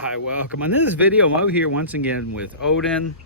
Hi, welcome. On this video, I'm out here once again with Odin.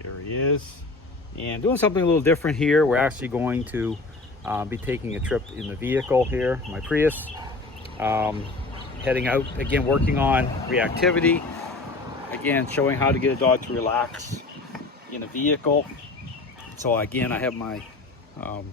Here he is. And doing something a little different here. We're actually going to be taking a trip in the vehicle here, my Prius. Heading out, again, working on reactivity. Again, showing how to get a dog to relax in a vehicle. So again, I have my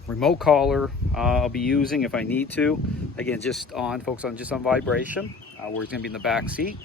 remote collar I'll be using if I need to. Again, just on vibration, where he's gonna be in the back seat,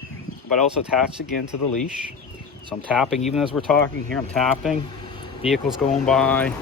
but also attached again to the leash. So I'm tapping, even as we're talking here, I'm tapping, vehicles going by.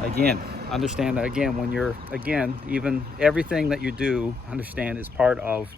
Again, understand that again, when you're, even everything that you do, understand is part of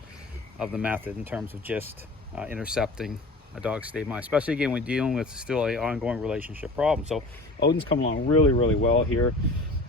the method in terms of just intercepting a dog's state of mind, especially again when dealing with still an ongoing relationship problem. So Odin's coming along really well here,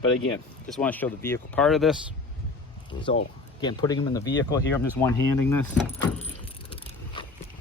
but again, just want to show the vehicle part of this. So again, putting him in the vehicle here, I'm just one-handing this.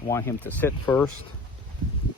I want him to sit first,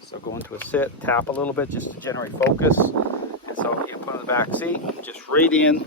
so go into a sit, tap a little bit just to generate focus. And so you put him in the back seat, just right in,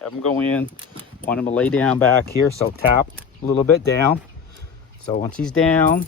have him go in. Want him to lay down back here, so tap a little bit down. So once he's down,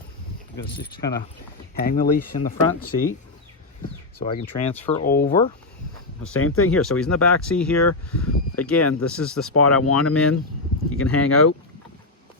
I'm gonna just kind of hang the leash in the front seat so I can transfer over. The same thing here. So he's in the back seat here. Again, this is the spot I want him in. He can hang out.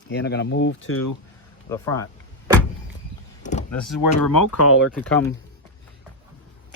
And I'm gonna move to the front. This is where the remote collar could come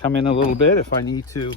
in a little bit if I need to.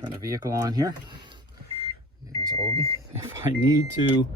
Turn the vehicle on here. There's Odin. If I need to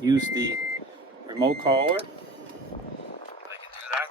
use the remote collar, I can do that.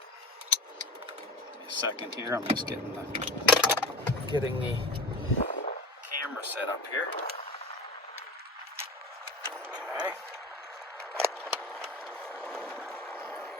Give me a second here. I'm just getting the camera set up here. Okay.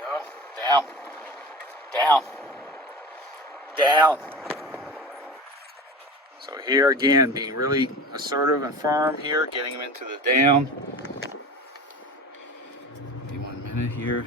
There we go. Down. So here again, being really assertive and firm here, getting him into the down. Give me 1 minute here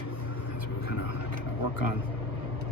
as we kind of work on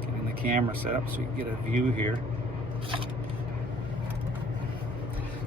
getting the camera set up so you can get a view here.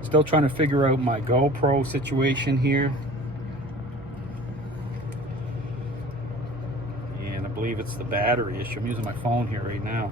Still trying to figure out my GoPro situation here. And I believe it's the battery issue. I'm using my phone here right now.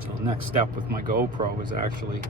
So the next step with my GoPro is actually,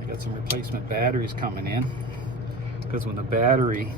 I got some replacement batteries coming in, because when the battery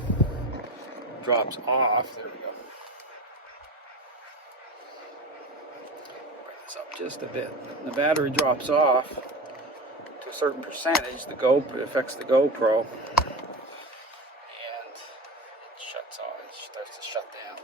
drops off, there we go. Bring this up just a bit. When the battery drops off to a certain percentage, it affects the GoPro, and it shuts off. It starts to shut down.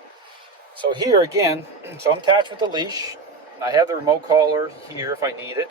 So here again, so I'm attached with the leash. I have the remote collar here if I need it.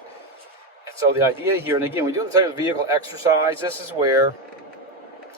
And so the idea here, and again, we do the type of vehicle exercise. This is where,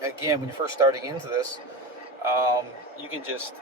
again, when you're first starting into this, you can just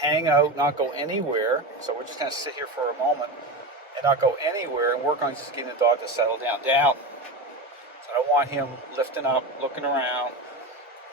hang out, not go anywhere. So we're just going to sit here for a moment and not go anywhere and work on just getting the dog to settle down. So I don't want him lifting up, looking around.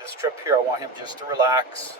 This trip here, I want him just to relax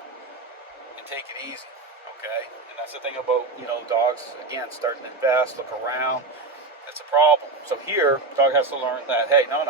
and take it easy. Okay, and that's the thing about, dogs, again, starting to invest, look around, that's a problem. So here, the dog has to learn that, hey, no,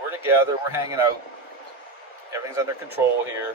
we're together, we're hanging out, everything's under control here,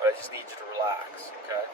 but I just need you to relax, okay?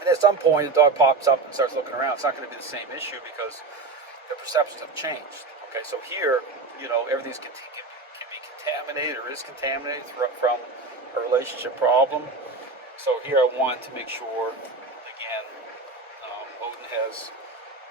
And at some point, the dog pops up and starts looking around. It's not going to be the same issue because the perceptions have changed, okay? So here, everything's can be contaminated or is contaminated from a relationship problem. So here I want to make sure, again, Odin has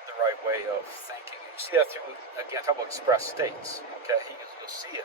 the right way of thinking. You see that through, again, talk about express states, okay? You'll see it.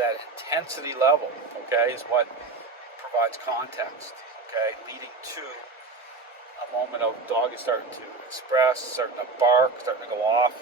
That intensity level, okay, is what provides context, okay, leading to a moment of dog is starting to express, starting to bark, starting to go off.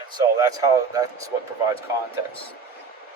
And so that's what provides context.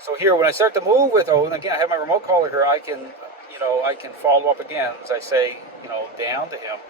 So here, when I start to move with Odin, again, I have my remote collar here, I can follow up again, as I say, down to him.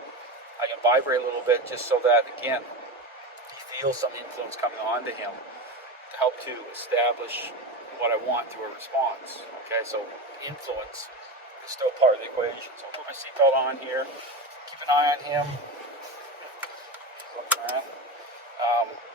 I can vibrate a little bit just so that, again, he feels some influence coming on to him to help to establish what I want through a response. Okay, so influence is still part of the equation. So I'll put my seatbelt on here, keep an eye on him.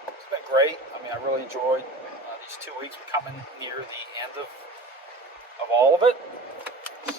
It's been great. I mean, I really enjoyed these 2 weeks. We're coming near the end of of all of it.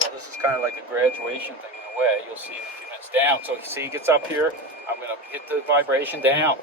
So this is kind of like a graduation thing in a way. You'll see in a few minutes. Down. So you see he gets up here. I'm going to hit the vibration. Down.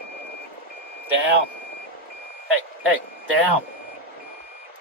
Down. Hey, down.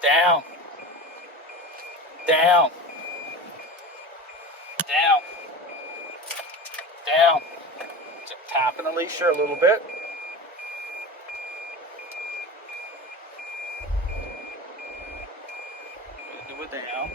Down. Down. Down. Down. Just tapping the leash here a little bit. Do it down.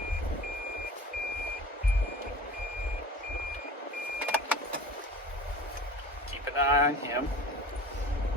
Keep an eye on him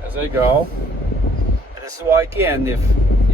as I go. And this is why, again, if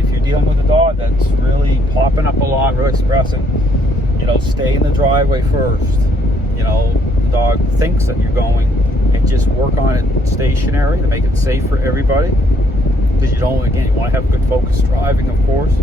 you're dealing with a dog that's really popping up a lot, really expressing, stay in the driveway first. The dog thinks that you're going, and just work on it stationary to make it safe for everybody. Because you want to have good focus driving, of course.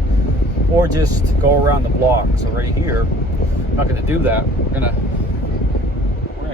Or just go around the block. So right here, I'm not going to do that. We're gonna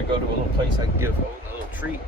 go to a little place I can give Odin a little treat,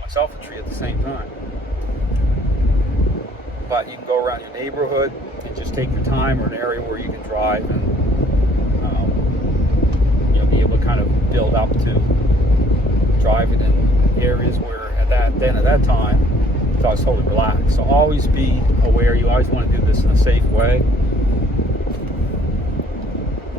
myself a treat at the same time. But you can go around your neighborhood and just take your time, or an area where you can drive and be able to kind of build up to driving in areas where at that time I was totally relaxed. So always be aware. You always want to do this in a safe way.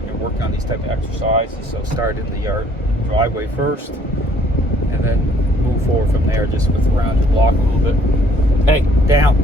You're working on these type of exercises. So start in the yard, driveway first, and then move forward from there, just with around your block a little bit. Hey, down.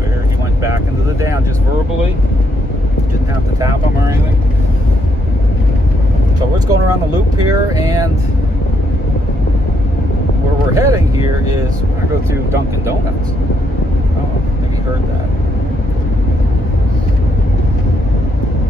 There, he went back into the down just verbally. Didn't have to tap him or anything. So we're just going around the loop here, and where we're heading here is we're going to go through Dunkin' Donuts. Oh, maybe you heard that.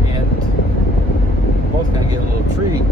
And we're both going to get a little treat.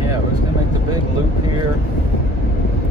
Yeah, we're just going to make the big loop here.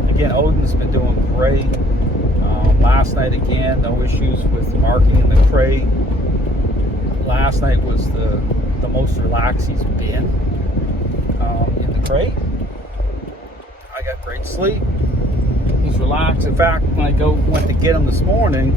Again, Odin's been doing great. Last night, again, no issues with marking in the crate. Last night was the most relaxed he's been in the crate. I got great sleep. He's relaxed. In fact, when I went to get him this morning,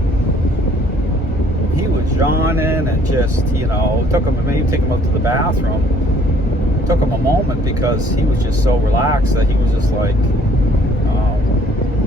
he was yawning and just, took him, maybe take him up to the bathroom. It took him a moment because he was just so relaxed that he was just like,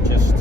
just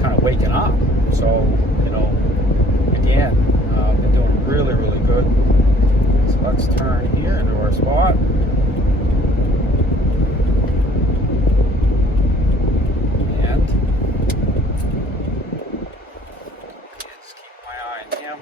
kind of waking up. So, again, been doing really, really good. So let's turn here into our spot. And just keep my eye on him.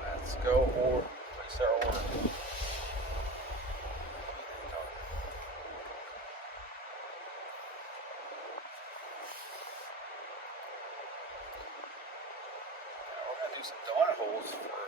Let's go or place our order. Now we're going to do some donut holes for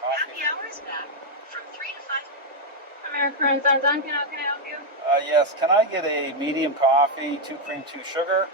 coffee. Happy hours back from 3 to 5. America and Sons, Dunkin, how can I help you? Yes, can I get a medium coffee, 2 cream, 2 sugar?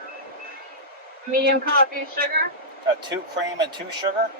Medium coffee, sugar? 2 cream and 2 sugar.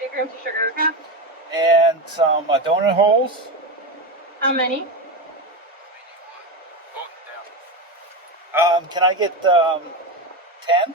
2 grams of sugar, okay? And some donut holes. How many? Can I get 10?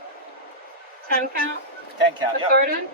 10 count? 10 count, yep. Assorted?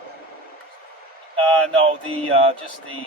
No, just the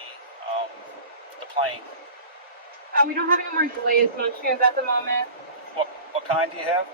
plain. We don't have any more glazed munchkins at the moment. What kind do you have?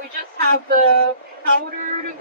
We just have the powdered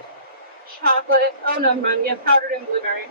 chocolate. Oh, no, man. Yeah, powdered and blueberry.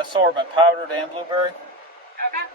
Assortment, powdered and blueberry. Okay.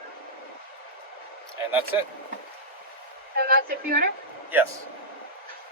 And that's it. And that's it for your order? Yes.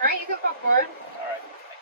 All right, you can go forward. All right, thank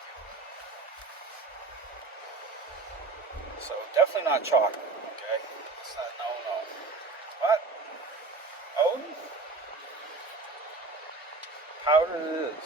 you. So definitely not chocolate, okay? It's not no. What? Odin? Powdered it is.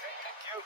Thank you.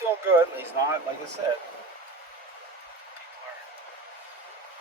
doing good. He's not, like I said, people are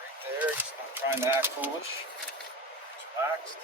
right there. He's not trying to act foolish. He's relaxed.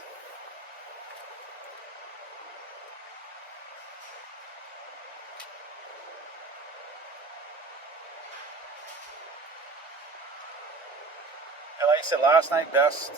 And like I said, last night best.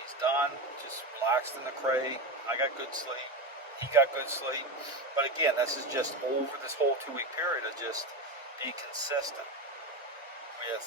He's done. Just relaxed in the crate. I got good sleep. He got good sleep. But again, this is just over this whole 2-week period of just being consistent with,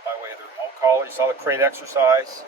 by way of the remote collar. You saw the crate exercise.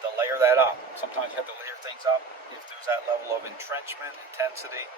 To layer that up. Sometimes you have to layer things up if there's that level of entrenchment, intensity,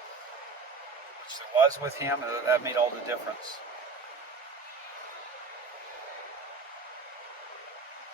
which there was with him, and that made all the difference.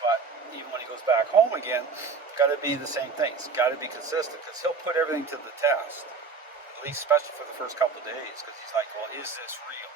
But even when he goes back home again, it's got to be the same thing. It's got to be consistent because he'll put everything to the test, at least especially for the first couple of days, because he's like, well, is this real?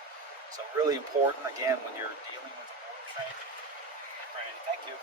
So really important, again, when you're dealing with a board train. Ready, thank you.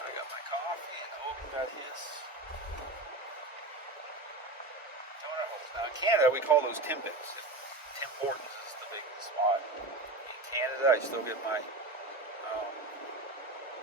I got my coffee and Odin got his donut holes. Now in Canada we call those Timbits. Tim Hortons is the big spot. In Canada I still get my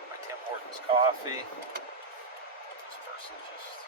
my Tim Hortons coffee. This person just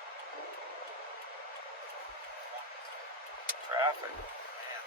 traffic. Man.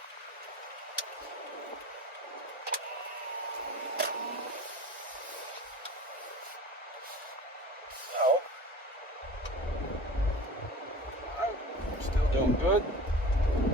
Still doing good.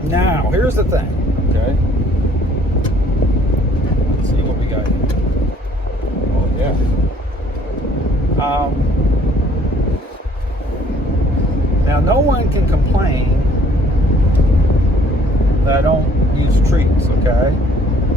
Now, here's the thing, okay? Let's see what we got here. Oh, yeah. Now, no one can complain that I don't use treats, okay?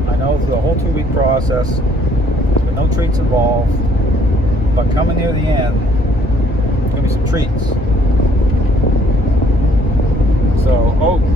I know the whole 2-week process, there's been no treats involved, but coming near the end, there's going to be some treats. So, Odin,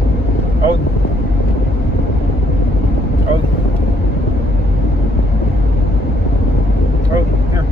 here.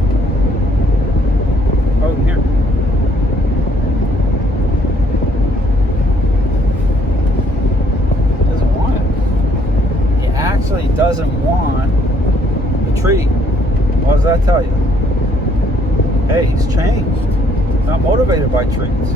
Odin, here. He doesn't want it. He actually doesn't want the treat. What does that tell you? Hey, he's changed. Not motivated by treats.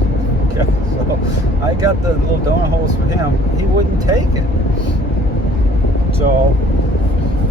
Okay, so I got the little donut holes for him. He wouldn't take it. So,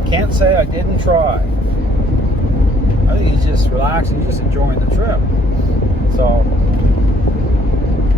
can't say I didn't try. I think he's just relaxing, just enjoying the trip. So,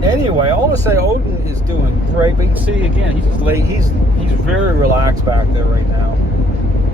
anyway, all to say Odin is doing great. But you can see again, he's just late. He's very relaxed back there right now.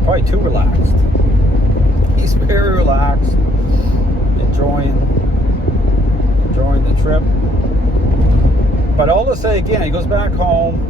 Probably too relaxed. He's very relaxed, enjoying the trip. But all to say again, he goes back home,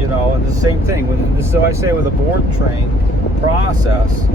and the same thing. So I say with a board and train process,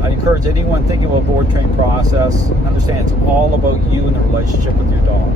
I encourage anyone thinking about a board train process, understand it's all about you and the relationship with your dog.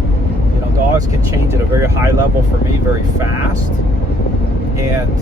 Dogs can change at a very high level for me very fast. And,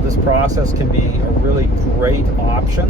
this process can be a really great option.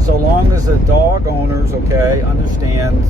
So long as the dog owners, understand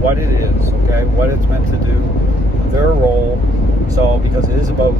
what it is, what it's meant to do, their role. So, because it is about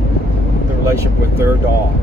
the relationship with their dog.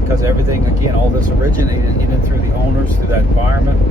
Because everything, again, all this originated in and through the owners, through that environment.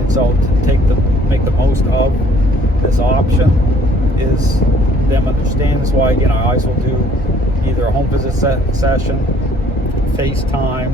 And so to make the most of this option is them understand. That's why, again, I always will do either a home visit session, FaceTime,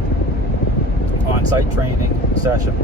on-site training session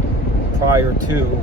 prior to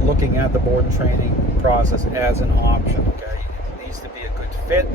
looking at the board and training process as an option, It needs to be a good fit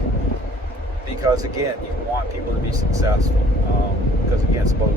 because, again, you want people to be successful. Because, again, it's about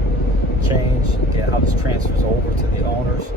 change, again, how this transfers over to the owners.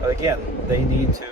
But, again, they need to,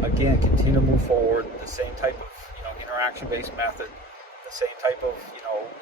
continue to move forward, the same type of, interaction-based method, the same type of,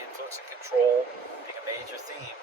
influence and control being a major theme.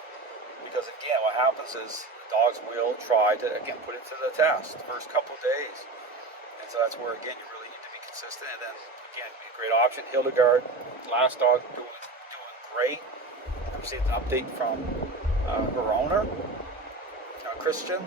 Because, again, what happens is the dogs will try to, put it to the test the first couple of days. And so that's where, again, you really need to be consistent. And then, again, be a great option. Hildegard, last dog, doing great. I received an update from her owner, Christian.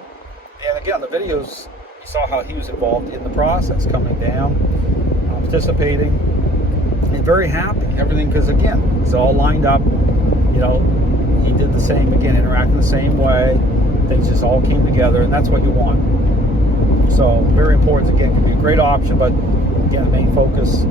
And, again, the videos, you saw how he was involved in the process, coming down, participating. and very happy. Everything, because again, it's all lined up. You know, he did the same again, interacting the same way. Things just all came together, and that's what you want. So very important. Again, can be a great option, but again, the main focus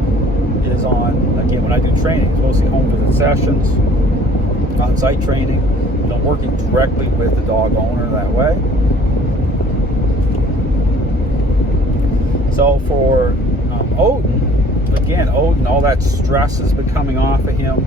is on, again, when I do training, mostly home visit sessions, on-site training, you know, working directly with the dog owner that way. So for Odin, again, Odin, all that stress has been coming off of him.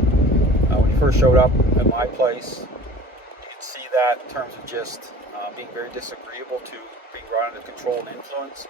When he first showed up at my place, you can see that in terms of just being very disagreeable to being brought under control and influence,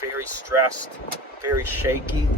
very stressed, very shaky.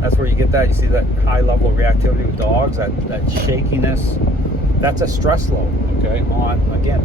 That's where you get that. You see that high level of reactivity with dogs, that shakiness. That's a stress load, okay, on, again,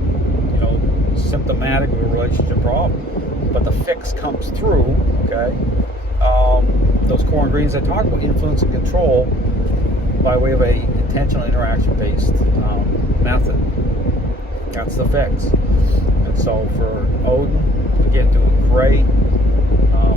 you know, symptomatic of a relationship problem. But the fix comes through, okay, those core ingredients I talked about, influence and control, by way of a intentional interaction-based method. That's the fix. And so for Odin, again, doing great.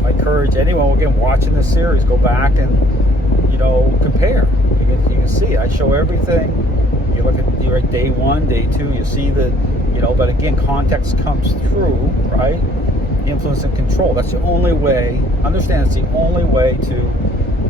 I encourage anyone, again, watching this series, go back and, you know, compare. You can see, I show everything. You look at, you're at day 1, day 2, you see the, you know, but again, context comes through, right? Influence and control. That's the only way, understand it's the only way to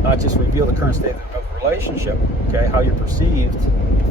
not just reveal the current state of the relationship, okay, how you're perceived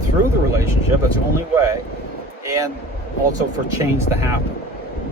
through the relationship, that's the only way, and also for change to happen.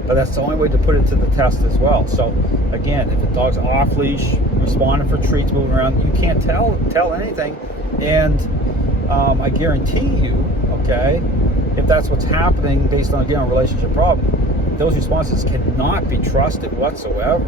But that's the only way to put it to the test as well. So again, if the dog's off leash, responding for treats, moving around, you can't tell anything. And I guarantee you, okay, if that's what's happening based on, again, a relationship problem, those responses cannot be trusted whatsoever.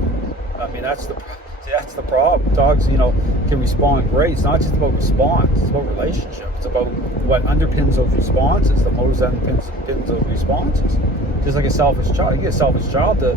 I mean, that's the problem. Dogs, you know, can respond great. It's not just about response, it's about relationship. It's about what underpins those responses, the motives that underpins those responses. Just like a selfish child. You get a selfish child to,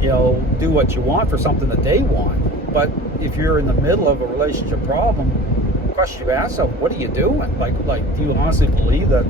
you know, do what you want for something that they want. But if you're in the middle of a relationship problem, the question you ask yourself, what are you doing? Like, do you honestly believe that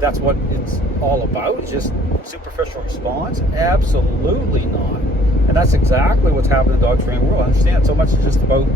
that's what it's all about? It's just superficial response? Absolutely not. And that's exactly what's happening in the dog training world. I understand so much is just about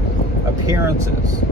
appearances,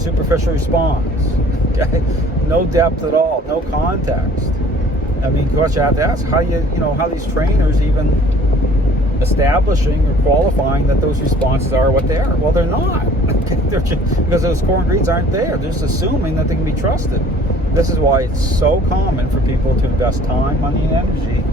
superficial response, okay? No depth at all, no context. I mean, the question I have to ask, how these trainers even establishing or qualifying that those responses are what they are? Well, they're not. They're just, because those core ingredients aren't there. They're just assuming that they can be trusted. This is why it's so common for people to invest time, money, and energy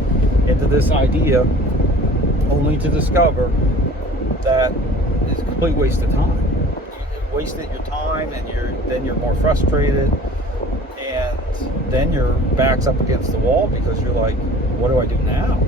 into this idea, only to discover that it's a complete waste of time. You wasted your time, and then you're more frustrated, and then your back's up against the wall because you're like, what do I do now?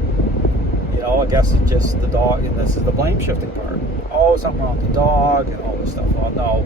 You know, I guess it's just the dog, and this is the blame shifting part. Oh, something wrong with the dog and all this stuff. Oh no,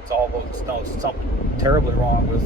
it's something terribly wrong with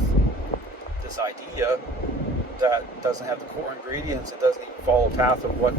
this idea that doesn't have the core ingredients. It doesn't even follow the path of what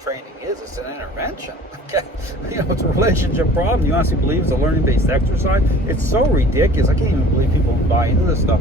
training is. It's an intervention. Okay, you know, it's a relationship problem. You honestly believe it's a learning-based exercise? It's so ridiculous. I can't even believe people buy into this stuff.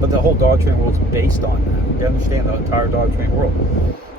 But the whole dog training world is based on that. You understand the entire dog training world.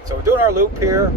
So we're doing our loop here.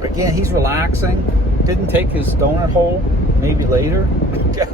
Again, he's relaxing. Didn't take his donut hole. Maybe later. Okay,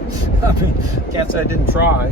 I mean, can't say I didn't try.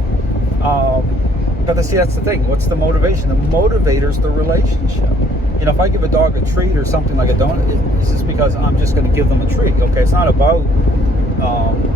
But see, that's the thing. What's the motivation? The motivator's the relationship. You know, if I give a dog a treat or something like a donut, it's just because I'm just going to give them a treat. Okay, it's not about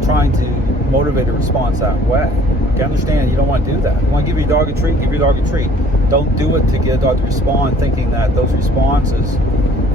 trying to motivate a response that way. Okay, understand? You don't want to do that. You want to give your dog a treat, give your dog a treat. Don't do it to get a dog to respond, thinking that those responses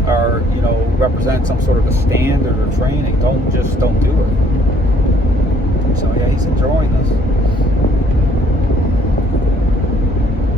are, you know, represent some sort of a standard or training. Don't do it. So yeah, he's enjoying this.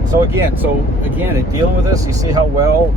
So again, in dealing with this, you see how well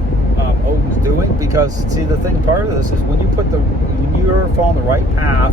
Odin's doing, because see, the thing, part of this is when you're following the right path,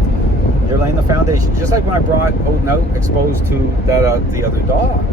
you're laying the foundation. Just like when I brought Odin out exposed to that the other dog,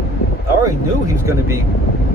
I already knew he was going to be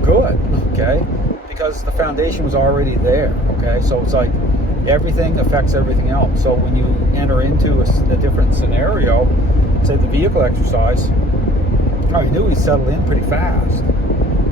good, okay, because the foundation was already there. Okay, so it's like everything affects everything else. So when you enter into a different scenario, say the vehicle exercise, I already knew he settled in pretty fast.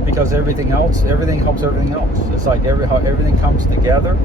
Because everything helps everything else. It's like how everything comes together,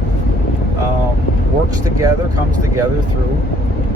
works together, comes together through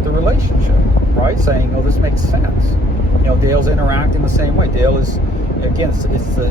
the relationship, right? Saying, oh, this makes sense. You know, Dale's interacting the same way. Dale is, again, it's the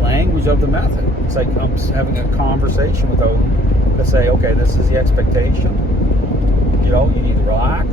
language of the method. It's like I'm having a conversation with Odin to say, okay, this is the expectation. You know, you need to relax.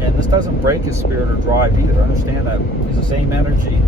And this doesn't break his spirit or drive either. Understand that he's the same energy.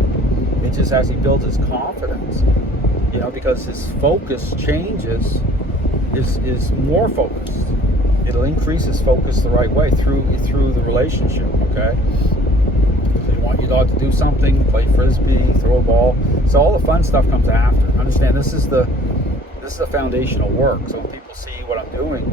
It just as he builds his confidence, you know, because his focus changes, is more focused. It'll increase his focus the right way through the relationship. Okay. So you want your dog to do something, play frisbee, throw a ball. So all the fun stuff comes after. Understand this is the foundational work. So when people see what I'm doing,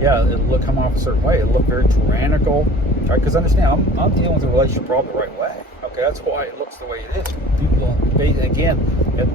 yeah, it'll come off a certain way. It'll look very tyrannical, right? Because understand, I'm dealing with the relationship problem the right way. Okay, that's why it looks the way it is. People, again,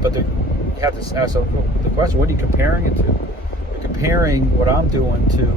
but you have to ask the question: what are you comparing it to? You're comparing what I'm doing to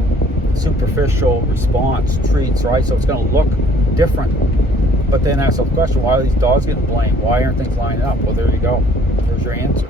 superficial response treats, right? So it's going to look different. But then ask the question: why are these dogs getting blamed? Why aren't things lining up? Well, there you go. There's your answer.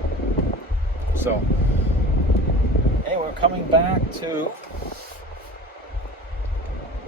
So anyway, we're coming back to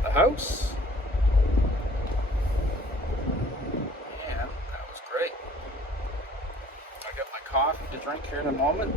the house. And that was great. I got my coffee to drink here in a moment.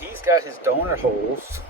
He's got his donut holes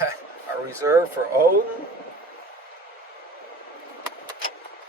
that are reserved for Odin.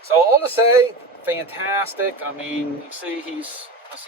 So all to say, fantastic. I mean, you see he's, let's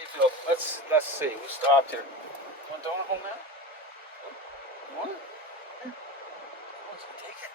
see, we stopped here. You want a donut hole now? You want it? Here. Oh, he's taking it.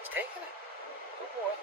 He's taking it. Good boy.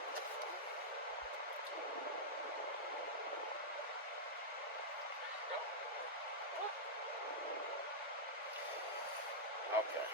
Okay.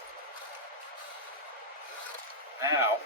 Now,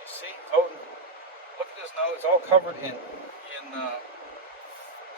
you see, Odin, look at this nose. It's all covered in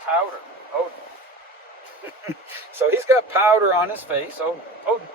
powder. Odin. So he's got powder on his face. Odin.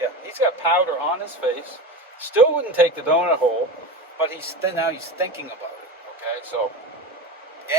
Yeah, he's got powder on his face. Still wouldn't take the donut hole, but now he's thinking about it. Okay, so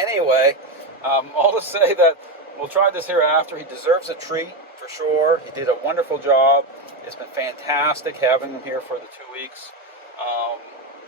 anyway, all to say that we'll try this here after. He deserves a treat for sure. He did a wonderful job. It's been fantastic having him here for the 2 weeks.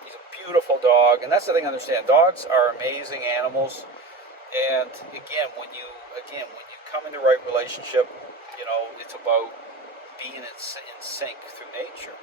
He's a beautiful dog, and that's the thing to understand. Dogs are amazing animals, and again, when you come in the right relationship, you know, it's about being in sync through nature.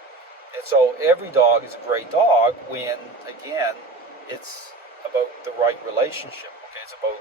And so every dog is a great dog when, again, it's about the right relationship. Okay, it's about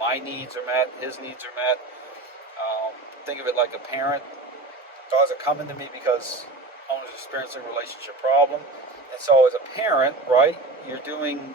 my needs are met, his needs are met. Think of it like a parent. Dogs are coming to me because owners are experiencing a relationship problem. And so as a parent, right, you're engaging,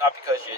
not because you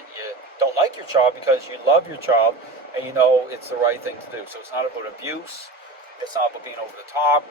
don't like your child, because you love your child and you know it's the right thing to do. So it's not about abuse. It's not about being over the top.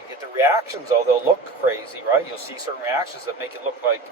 You get the reactions, though. They'll look crazy, right? You'll see certain reactions that make it look like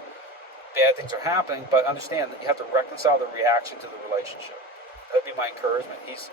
bad things are happening, but understand that you have to reconcile the reaction to the relationship. That would be my encouragement. He's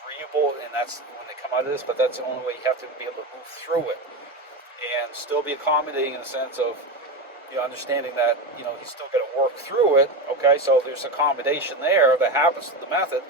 agreeable, and that's when they come out of this, but that's the only way. You have to be able to move through it and still be accommodating in the sense of, you know, understanding that, you know, he's still got to work through it. Okay, so there's accommodation there that happens to the method,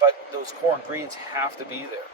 but those core ingredients have to be there.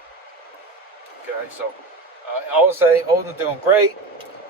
Okay, so I will say Odin's doing great.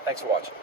Thanks for watching.